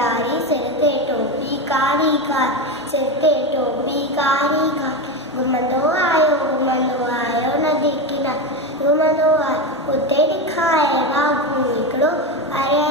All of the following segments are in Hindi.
प्यारी सिर ते टोपी कारी कार, सिर ते टोपी कारी कार। घुमंदो आयो नदी किनारे, घुमंदो आयो उते ॾेखारे वाघू हिकिड़ो। अरे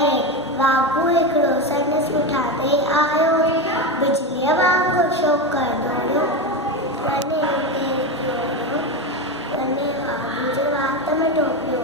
वाघू हिकिड़ो संदसि पुठियां ते आयो, बिजलीअ वांगुरु शोकर दौड़ियो, वञे वाघू जे वात में टोपियो,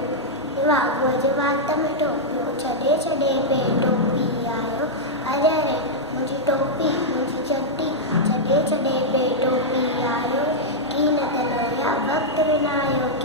वाघूअ जे वात में टोपियो, छॾे पे टोपी आयो। अरे मुंहिंजी टोपी मुंहिंजी चटी, छॾे पे टोपी आयो। कीन तनया वक़्तु विञायो।